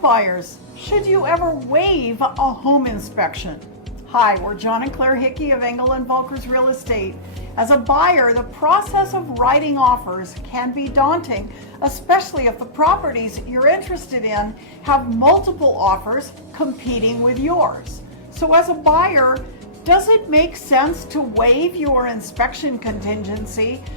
home buyers, should you ever waive a home inspection? Hi, we're John and Claire Hickey of Engel and Voelkers Real Estate. As a buyer, the process of writing offers can be daunting, especially if the properties you're interested in have multiple offers competing with yours. So as a buyer, does it make sense to waive your inspection contingency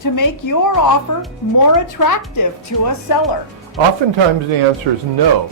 to make your offer more attractive to a seller? Oftentimes the answer is no,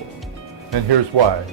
and here's why.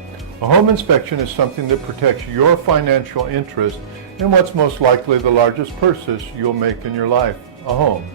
A home inspection is something that protects your financial interest in what's most likely the largest purchase you'll make in your life, a home.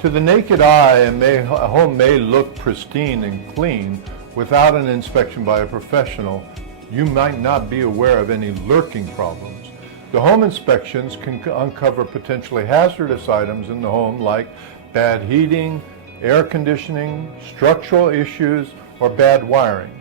To the naked eye, a home may look pristine and clean without an inspection by a professional. You might not be aware of any lurking problems. The home inspections can uncover potentially hazardous items in the home like bad heating, air conditioning, structural issues, or bad wiring.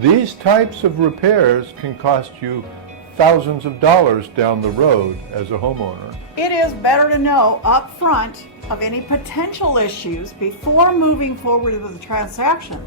These types of repairs can cost you thousands of dollars down the road as a homeowner. It is better to know up front of any potential issues before moving forward with the transaction.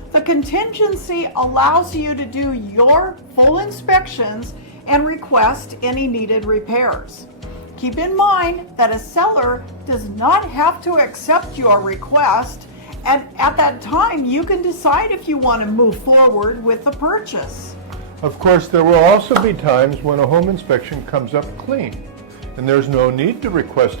The contingency allows you to do your full inspections and request any needed repairs. Keep in mind that a seller does not have to accept your request, and at that time you can decide if you want to move forward with the purchase. Of course, there will also be times when a home inspection comes up clean, and there's no need to request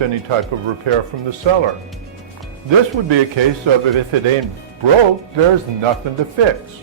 any type of repair from the seller. This would be a case of if it ain't broke, there's nothing to fix.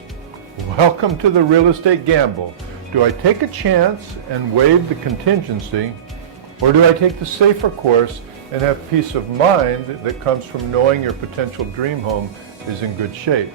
Welcome to the real estate gamble. Do I take a chance and waive the contingency, or do I take the safer course and have peace of mind that comes from knowing your potential dream home is in good shape?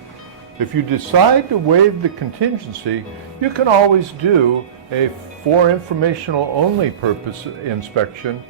If you decide to waive the contingency, you can always do a for informational only purpose inspection,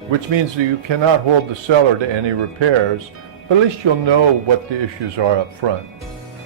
which means that you cannot hold the seller to any repairs, but at least you'll know what the issues are up front.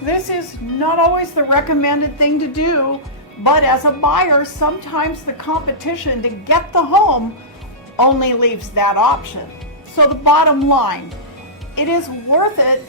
This is not always the recommended thing to do, but as a buyer, sometimes the competition to get the home only leaves that option. So the bottom line, it is worth it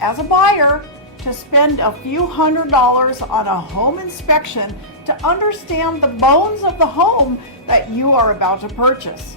as a buyer to spend a few $100s on a home inspection to understand the bones of the home that you are about to purchase.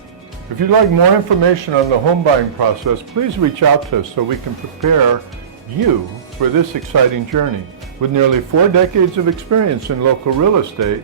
If you'd like more information on the home buying process, please reach out to us so we can prepare you for this exciting journey. With nearly 4 decades of experience in local real estate,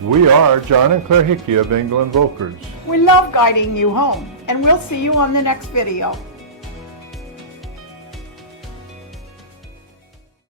we are John and Claire Hickey of Engel and Voelkers. We love guiding you home, and we'll see you on the next video.